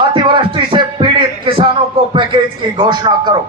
अतिवृष्टि से पीड़ित किसानों को पैकेज की घोषणा करो।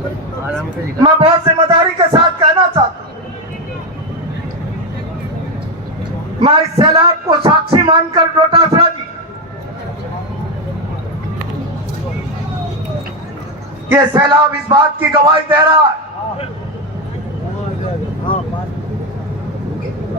मैं बहुत जिम्मेदारी के साथ कहना चाहता हूं, मैं इस सैलाब को साक्षी मानकर डोटासरा जी, ये सैलाब इस बात की गवाही दे रहा है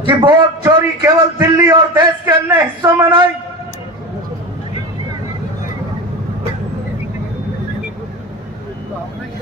कि वोट चोरी केवल दिल्ली और देश के अन्य हिस्सों में नहीं,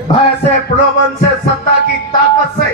भय से, प्रलोभन से, सत्ता की ताकत से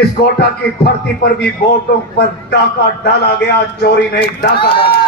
इस कोटा की धरती पर भी वोटों पर डाका डाला गया, चोरी नहीं डाका डाला।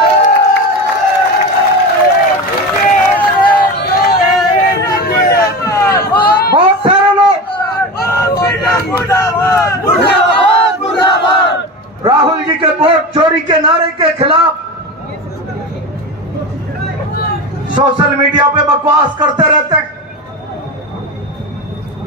बहुत सारे लोग राहुल जी के वोट चोरी के नारे के खिलाफ सोशल मीडिया पे बकवास करते रहते हैं।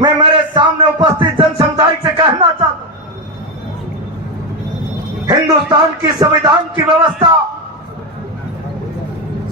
मैं मेरे सामने उपस्थित जनसमुदाय से कहना चाहता हूं, हिंदुस्तान की संविधान की व्यवस्था,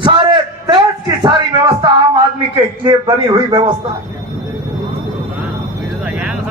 सारे देश की सारी व्यवस्था आम आदमी के लिए बनी हुई व्यवस्था है।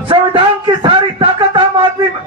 संविधान की सारी ताकत आम आदमी में,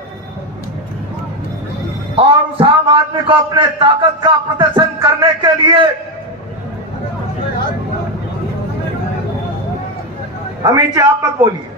और उस आम आदमी को अपने ताकत का प्रदर्शन करने के लिए अमित जी आप मत बोलिए,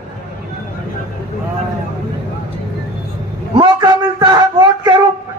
मौका मिलता है वोट के रूप में,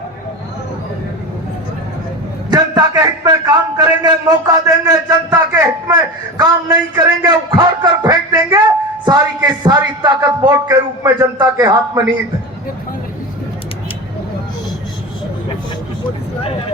जनता के हित में काम करेंगे, मौका देंगे, जनता के हित में काम नहीं करेंगे, उखाड़ कर फेंक देंगे। सारी की सारी ताकत वोट के रूप में जनता के हाथ में निहित है।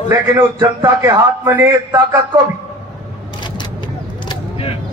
लेकिन उस जनता के हाथ में निहित ताकत को भी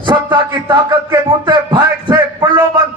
सत्ता की ताकत के बूते, भय से, प्रलोभन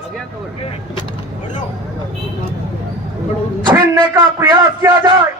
छीनने का प्रयास किया जाए।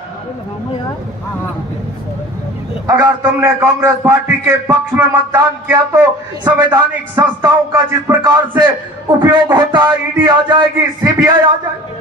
अगर तुमने कांग्रेस पार्टी के पक्ष में मतदान किया तो संवैधानिक संस्थाओं का जिस प्रकार से उपयोग होता है, ईडी आ जाएगी, सीबीआई आ जाएगी,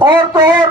और तो और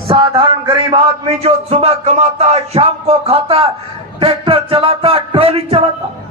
साधारण गरीब आदमी जो सुबह कमाता है, शाम को खाता है, ट्रैक्टर चलाता है, ट्रॉली चलाता है,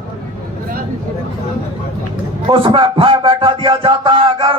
उसमें भय बैठा दिया जाता है। अगर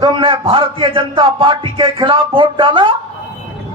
तुमने भारतीय जनता पार्टी के खिलाफ वोट डाला,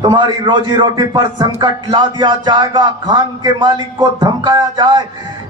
तुम्हारी रोजी रोटी पर संकट ला दिया जाएगा। खान के मालिक को धमकाया जाए,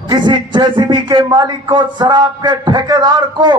किसी जेसीबी के मालिक को, शराब के ठेकेदार को,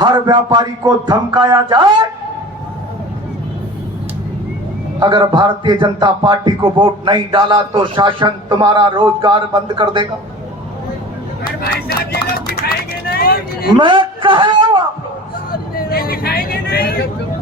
हर व्यापारी को धमकाया जाए। अगर भारतीय जनता पार्टी को वोट नहीं डाला तो शासन तुम्हारा रोजगार बंद कर देगा। मैं कह रहा हूं आप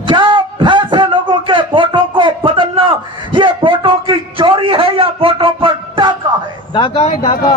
क्या फैसले लोगों के वोटों को बदलना, ये वोटों की चोरी है या वोटों पर डाका है? डाका है, डाका।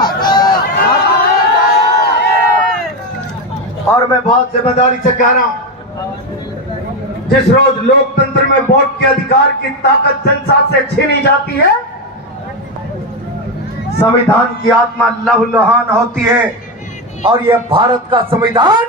और मैं बहुत जिम्मेदारी से कह रहा हूं, जिस रोज लोकतंत्र में वोट के अधिकार की ताकत जनता से छीनी जाती है, संविधान की आत्मा लहूलुहान होती है। और यह भारत का संविधान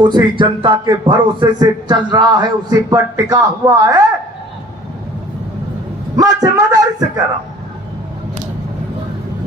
उसी जनता के भरोसे से चल रहा है, उसी पर टिका हुआ है। मैं जिम्मेदारी से कह रहा हूं।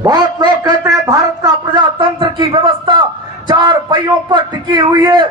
बहुत लोग कहते हैं भारत का प्रजातंत्र की व्यवस्था 4 पहियों पर टिकी हुई है,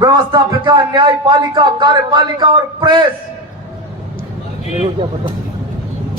व्यवस्थापिका, न्यायपालिका, कार्यपालिका और प्रेस।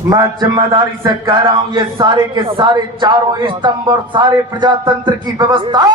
मैं जिम्मेदारी से कह रहा हूं, ये सारे के सारे चारों स्तंभ और सारे प्रजातंत्र की व्यवस्था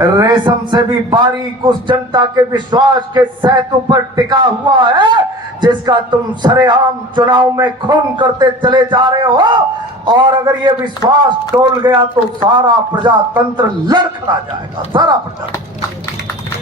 रेशम से भी बारीक उस जनता के विश्वास के सेतु पर टिका हुआ है, जिसका तुम सरेआम चुनाव में खून करते चले जा रहे हो। और अगर ये विश्वास टोल गया तो सारा प्रजातंत्र लड़खड़ा जाएगा, सारा प्रजातंत्र।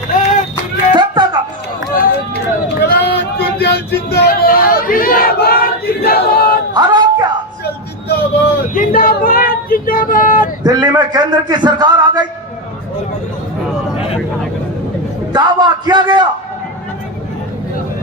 जनता का हरा क्या? दिल्ली में केंद्र की सरकार आ गई, दावा किया गया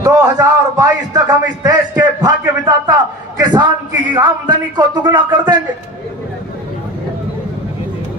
2022 तक हम इस देश के भाग्य विधाता किसान की आमदनी को दुगना कर देंगे।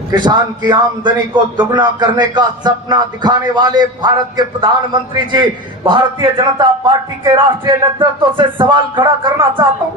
किसान की आमदनी को दुगना करने का सपना दिखाने वाले भारत के प्रधानमंत्री जी भारतीय जनता पार्टी के राष्ट्रीय नेतृत्व से सवाल खड़ा करना चाहता हूं।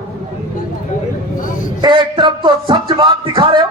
एक तरफ तो सब जवाब दिखा रहे हो,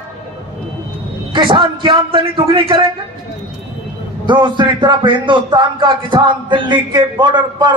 किसान की आमदनी दुगनी करेंगे, दूसरी तरफ हिंदुस्तान का किसान दिल्ली के बॉर्डर पर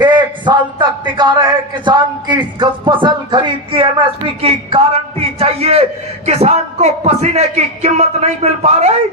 1 साल तक टिका रहे, किसान की फसल खरीद की एमएसपी की गारंटी चाहिए, किसान को पसीने की कीमत नहीं मिल पा रही।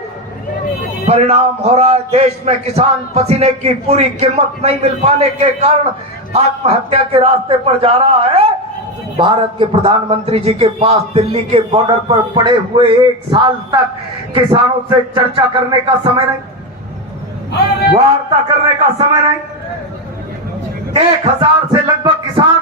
परिणाम हो रहा है देश में किसान पसीने की पूरी कीमत नहीं मिल पाने के कारण आत्महत्या के रास्ते पर जा रहा है। भारत के प्रधानमंत्री जी के पास दिल्ली के बॉर्डर पर पड़े हुए 1 साल तक किसानों से चर्चा करने का समय नहीं, वार्ता करने का समय नहीं। 1000 से लगभग किसान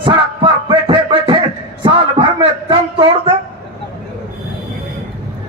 सड़क पर बैठे बैठे साल भर में दम तोड़ दे।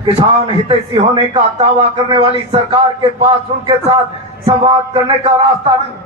किसान हितैषी होने का दावा करने वाली सरकार के पास उनके साथ संवाद करने का रास्ता नहीं।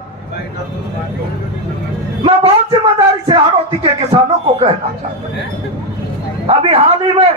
मैं बहुत जिम्मेदारी से हाड़ौती के किसानों को कहना चाहता हूं, अभी हाल ही में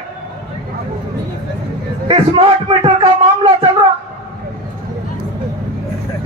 स्मार्ट मीटर का मामला चल रहा,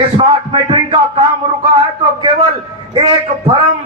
स्मार्ट मीटरिंग का काम रुका है तो केवल एक फर्म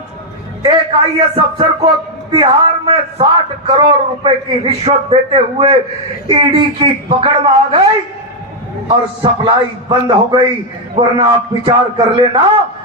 एक आईएएस अफसर को बिहार में 60 करोड़ रुपए की रिश्वत देते हुए ईडी की पकड़ में आ गई और सप्लाई बंद हो गई। वरना आप विचार कर लेना,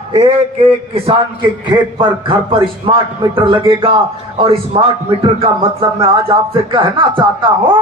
एक एक किसान के खेत पर घर पर स्मार्ट मीटर लगेगा। और स्मार्ट मीटर का मतलब मैं आज आपसे कहना चाहता हूं,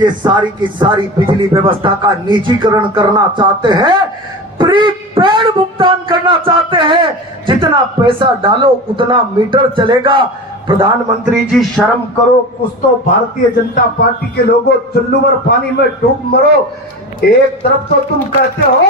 ये सारी की सारी बिजली व्यवस्था का निजीकरण करना चाहते हैं, प्रीपेड भुगतान करना चाहते हैं। जितना पैसा डालो उतना मीटर चलेगा। प्रधानमंत्री जी शर्म करो कुछ तो, भारतीय जनता पार्टी के लोगों, चुल्लू भर पानी में डूब मरो। एक तरफ तो तुम कहते हो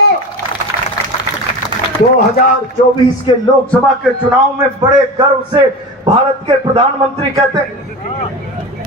2024 के लोकसभा के चुनाव में बड़े गर्व से भारत के प्रधानमंत्री कहते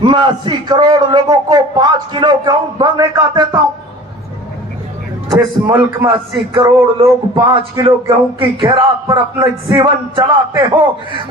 मैं 80 करोड़ लोगों को 5 किलो गेहूं भरने का देता हूं। जिस मुल्क में 80 करोड़ लोग 5 किलो गेहूं की खैरात पर अपना जीवन चलाते हो,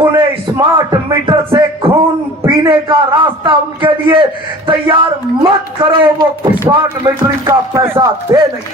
उन्हें स्मार्ट मीटर से खून पीने का रास्ता उनके लिए तैयार मत करो। वो स्मार्ट मीटरिंग का पैसा दे नहीं।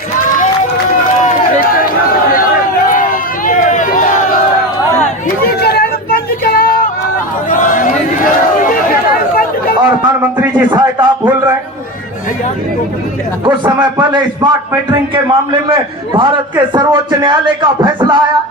और प्रधानमंत्री जी शायद आप भूल रहे हैं, कुछ समय पहले स्मार्ट मीटरिंग के मामले में भारत के सर्वोच्च न्यायालय का फैसला आया।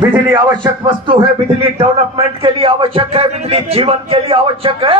बिजली आवश्यक वस्तु है, बिजली डेवलपमेंट के लिए आवश्यक है, बिजली जीवन के लिए आवश्यक है।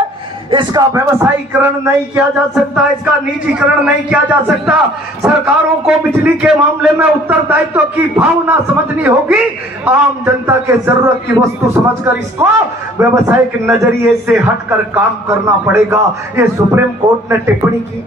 इसका व्यवसायीकरण नहीं किया जा सकता, इसका निजीकरण नहीं किया जा सकता। सरकारों को बिजली के मामले में उत्तरदायित्व की भावना समझनी होगी। आम जनता के जरूरत की वस्तु समझकर इसको व्यवसायिक नजरिए से हटकर काम करना पड़ेगा। ये सुप्रीम कोर्ट ने टिप्पणी की।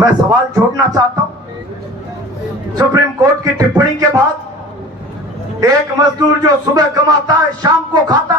मैं सवाल छोड़ना चाहता हूं, सुप्रीम कोर्ट की टिप्पणी के बाद एक मजदूर जो सुबह कमाता है शाम को खाता,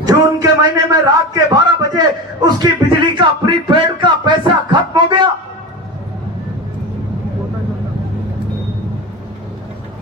जून के महीने में रात के 12 बजे उसकी बिजली का प्रीपेड का पैसा खत्म हो गया,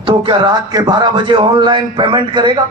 तो क्या रात के 12 बजे ऑनलाइन पेमेंट करेगा,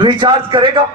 रिचार्ज करेगा?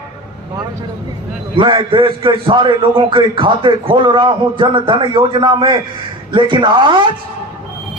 मैं देश के सारे लोगों के खाते खोल रहा हूं जन धन योजना में, लेकिन आज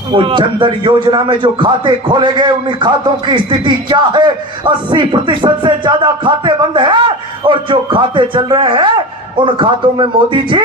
वो जनधन योजना में जो खाते खोले गए उन खातों की स्थिति क्या है? 80% से ज्यादा खाते बंद हैं और जो खाते चल रहे हैं उन खातों में मोदी जी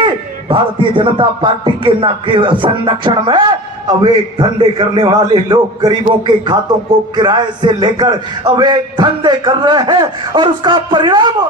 भारतीय जनता पार्टी के संरक्षण में अवैध धंधे करने वाले लोग गरीबों के खातों को किराए से लेकर अवैध धंधे कर रहे हैं और उसका परिणाम हो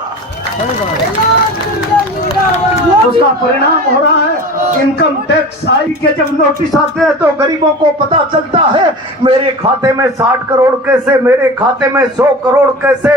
रहा है इनकम टैक्स आई के जब नोटिस आते हैं तो गरीबों को पता चलता है मेरे खाते में 60 करोड़ कैसे, मेरे खाते में 100 करोड़ कैसे।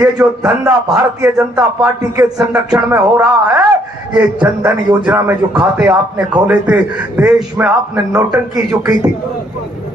ये जो धंधा भारतीय जनता पार्टी के संरक्षण में हो रहा है, ये जनधन योजना में जो खाते आपने खोले थे, देश में आपने नोटंकी जो की थी,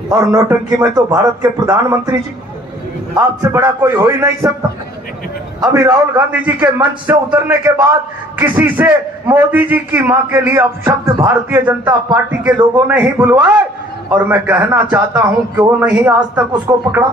और नोटंकी में तो भारत के प्रधानमंत्री जी आपसे बड़ा कोई हो ही नहीं सकता। अभी राहुल गांधी जी के मंच से उतरने के बाद किसी से मोदी जी की मां के लिए अपशब्द भारतीय जनता पार्टी के लोगों ने ही बुलवाए। और मैं कहना चाहता हूं, क्यों नहीं आज तक उसको पकड़ा,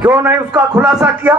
क्यों नहीं उसका खुलासा किया?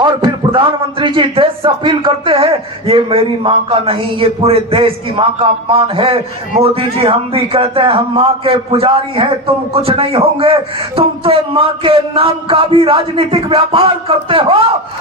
और फिर प्रधानमंत्री जी देश से अपील करते हैं ये मेरी माँ का नहीं, ये पूरे देश की माँ का अपमान है। मोदी जी हम भी कहते हैं हम माँ के पुजारी हैं, तुम कुछ नहीं होंगे, तुम तो माँ के नाम का भी राजनीतिक व्यापार करते हो।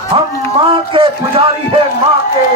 हम माँ के पुजारी हैं, माँ के।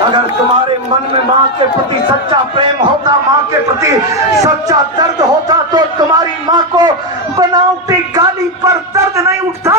अगर तुम्हारे मन में माँ के प्रति सच्चा प्रेम होता, माँ के प्रति सच्चा दर्द होता, तो तुम्हारी माँ को बनावटी गाली पर दर्द नहीं उठता।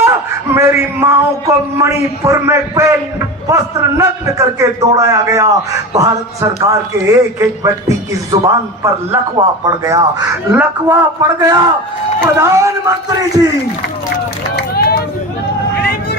मेरी माँओं को मणिपुर में पेन वस्त्र नग्न करके दौड़ाया गया। भारत सरकार के एक एक व्यक्ति की जुबान पर लकवा पड़ गया, लकवा पड़ गया। प्रधानमंत्री जी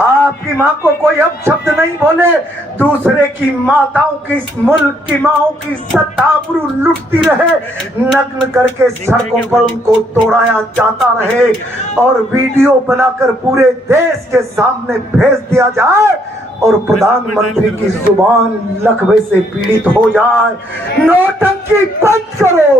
आपकी माँ को कोई अब शब्द नहीं बोले, दूसरे की माताओं की, मुल्क की माओं की सत्ताबरू लुटती रहे, नग्न करके सड़कों पर उनको तोड़ाया जाता रहे और वीडियो बनाकर पूरे देश के सामने भेज दिया जाए और प्रधानमंत्री की जुबान लकवे से पीड़ित हो जाए। नौटंकी बंद करो।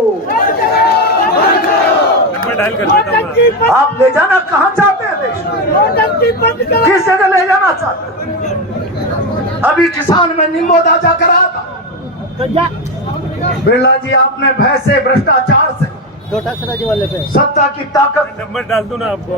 आप ले जाना कहाँ चाहते हैं देश? किस जगह ले जाना चाहते हैं? अभी किसान में निम्बोदा जाकर आता। बिरला जी आपने भैंसे भ्रष्टाचार से सत्ता की ताकत नंबर डाल दूं ना आपको,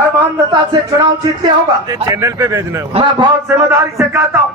ईमानदारी से चुनाव जीत लिया होगा। चैनल पे भेजना है। मैं बहुत जिम्मेदारी से कहता हूँ,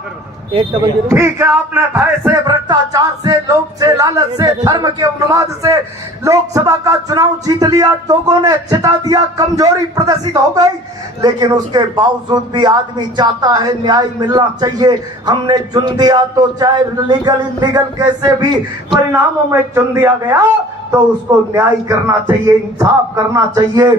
ठीक है आपने भय से, भ्रष्टाचार से, लोभ से, लालच से, धर्म के उन्माद से लोकसभा का चुनाव जीत लिया, लोगों ने चिता दिया, कमजोरी प्रदर्शित हो गई, लेकिन उसके बावजूद भी आदमी चाहता है न्याय मिलना चाहिए। हमने चुन दिया तो चाहे लीगल इलीगल कैसे भी परिणामों में चुन दिया गया तो उसको न्याय करना चाहिए, इंसाफ करना चाहिए।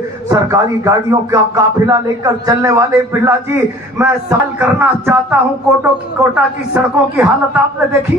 सरकारी गाड़ियों का काफिला लेकर चलने वाले बिरला जी, मैं सवाल करना चाहता हूं, कोटा की सड़कों की हालत आपने देखी?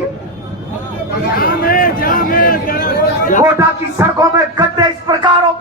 कोटा की सड़कों में गड्ढे इस प्रकार हो,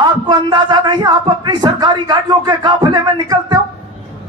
आपको अंदाजा नहीं, आप अपनी सरकारी गाड़ियों के काफिले में निकलते हो।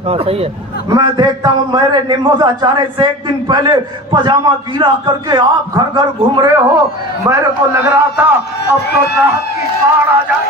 सही है। मैं देखता हूँ मेरे निम्बोदा जाने से एक दिन पहले पजामा गीला करके आप घर घर घूम रहे हो। मेरे को लग रहा था अब तो राहत की बाढ़ आ जाए,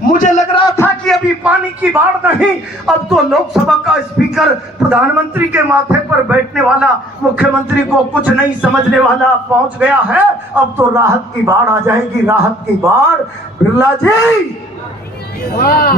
मुझे लग रहा था कि अभी पानी की बाढ़ नहीं, अब तो लोकसभा का स्पीकर प्रधानमंत्री के माथे पर बैठने वाला, मुख्यमंत्री को कुछ नहीं समझने वाला पहुंच गया है। अब तो राहत की बाढ़ आ जाएगी, राहत की बाढ़। बिरला जी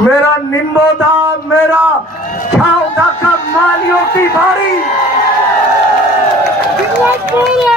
मेरा निम्बोदा, मेरा छावदा का मालियों की बारी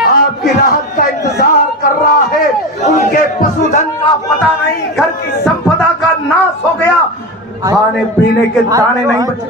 आपकी राहत का इंतजार कर रहा है। उनके पशुधन का पता नहीं, घर की संपदा का नाश हो गया, खाने पीने के दाने नहीं बचे।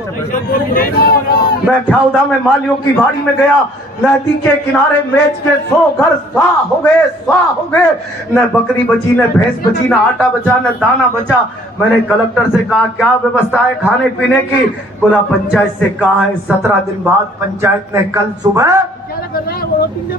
मैं छावदा में मालियों की बाड़ी में गया, नदी के किनारे मेज के 100 घर स्वाह हो गए, स्वाह हो गए। न बकरी बची, न भैंस बची, न आटा बचा, न दाना बचा। मैंने कलेक्टर से कहा क्या व्यवस्था है खाने पीने की? बोला पंचायत से कहा है। 17 दिन बाद पंचायत ने कल सुबह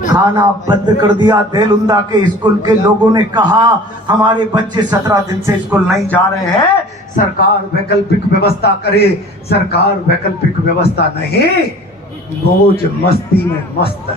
खाना बंद कर दिया। देलुंदा के स्कूल के लोगों ने कहा हमारे बच्चे 17 दिन से स्कूल नहीं जा रहे हैं, सरकार वैकल्पिक व्यवस्था करे। सरकार वैकल्पिक व्यवस्था नहीं, मौज मस्ती में मस्त है।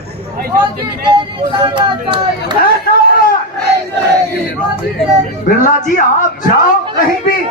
बिरला जी आप जाओ कहीं भी,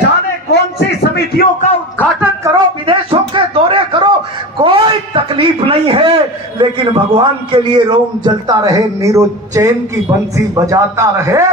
जाने कौन सी समितियों का उद्घाटन करो, विदेशों के दौरे करो, कोई तकलीफ नहीं है, लेकिन भगवान के लिए रोम जलता रहे, नीरो चैन की बंसी बजाता रहे,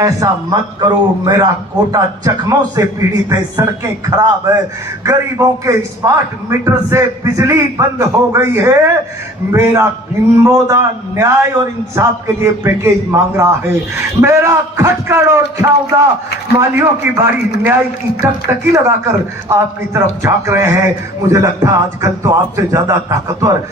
ऐसा मत करो। मेरा कोटा जख्मों से पीड़ित है, सड़कें खराब है, गरीबों के स्मार्ट मीटर से बिजली बंद हो गई है। मेरा निम्बोदा न्याय और इंसाफ के लिए पैकेज मांग रहा है। मेरा खटखड़ और छावदा मालियों की बारी न्याय की टकटकी लगाकर आपकी तरफ झांक रहे हैं। मुझे लगता है आजकल तो आपसे ज्यादा ताकतवर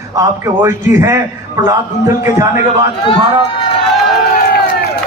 आपके ओएसडी हैं। प्रहलाद गुंजल के जाने के बाद दोबारा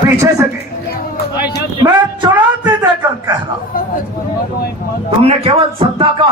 पीछे से गई। मैं चुनौती देकर कह रहा हूं, तुमने केवल सत्ता का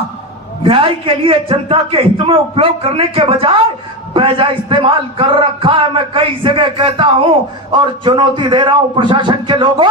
न्याय के लिए जनता के हित में उपयोग करने के बजाय बेजा इस्तेमाल कर रखा है। मैं कई जगह कहता हूं और चुनौती दे रहा हूं प्रशासन के लोगों,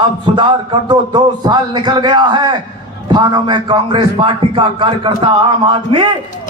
अब सुधार कर दो। 2 साल निकल गया है, थानों में कांग्रेस पार्टी का कार्यकर्ता आम आदमी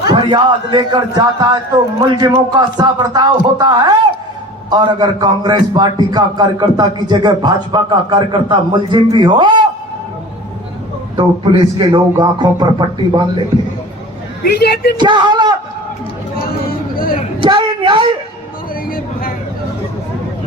फरियाद लेकर जाता है तो मुलजिमों का सा बर्ताव होता है, और अगर कांग्रेस पार्टी का कार्यकर्ता की जगह भाजपा का कार्यकर्ता मुलजिम भी हो तो पुलिस के लोग आंखों पर पट्टी बांध लेते हैं। क्या हालत, क्या ये न्याय?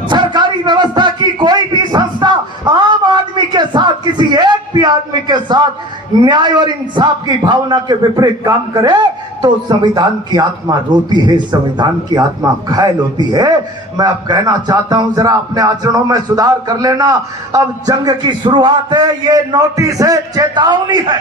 सरकारी व्यवस्था की कोई भी संस्था आम आदमी के साथ, किसी एक भी आदमी के साथ न्याय और इंसाफ की भावना के विपरीत काम करे तो संविधान की आत्मा रोती है, संविधान की आत्मा घायल होती है। मैं अब कहना चाहता हूं, जरा अपने आचरणों में सुधार कर लेना। अब जंग की शुरुआत है, ये नोटिस है, चेतावनी है।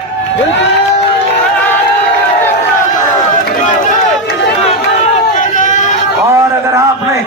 और अगर आपने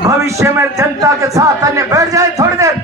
भविष्य में जनता के साथ, अन्य बैठ जाए थोड़ी देर,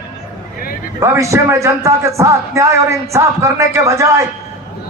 भविष्य में जनता के साथ न्याय और इंसाफ करने के बजाय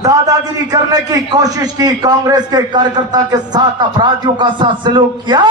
दादागिरी करने की कोशिश की, कांग्रेस के कार्यकर्ता के साथ अपराधियों का साथ सलूक किया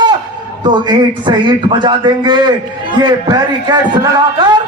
तो ईंट से ईंट बजा देंगे। ये बैरिकेड्स लगाकर,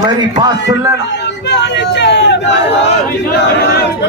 मेरी बात सुन लेना,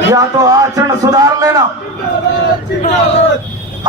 या तो आचरण सुधार लेना,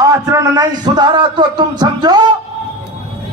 आचरण नहीं सुधारा तो तुम समझो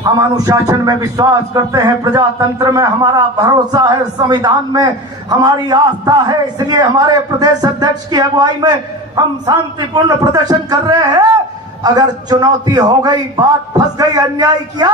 हम अनुशासन में विश्वास करते हैं, प्रजातंत्र में हमारा भरोसा है, संविधान में हमारी आस्था है, इसलिए हमारे प्रदेश अध्यक्ष की अगुवाई में हम शांतिपूर्ण प्रदर्शन कर रहे हैं। अगर चुनौती हो गई, बात फंस गई, अन्याय किया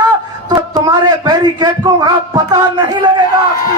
तो तुम्हारे बैरिकेड को वहां पता नहीं लगेगा। आपकी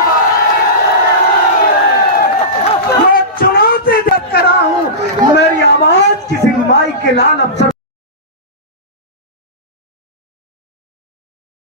मैं चुनौती देख कर रहा हूं, मेरी आवाज किसी माई के लाल अफसर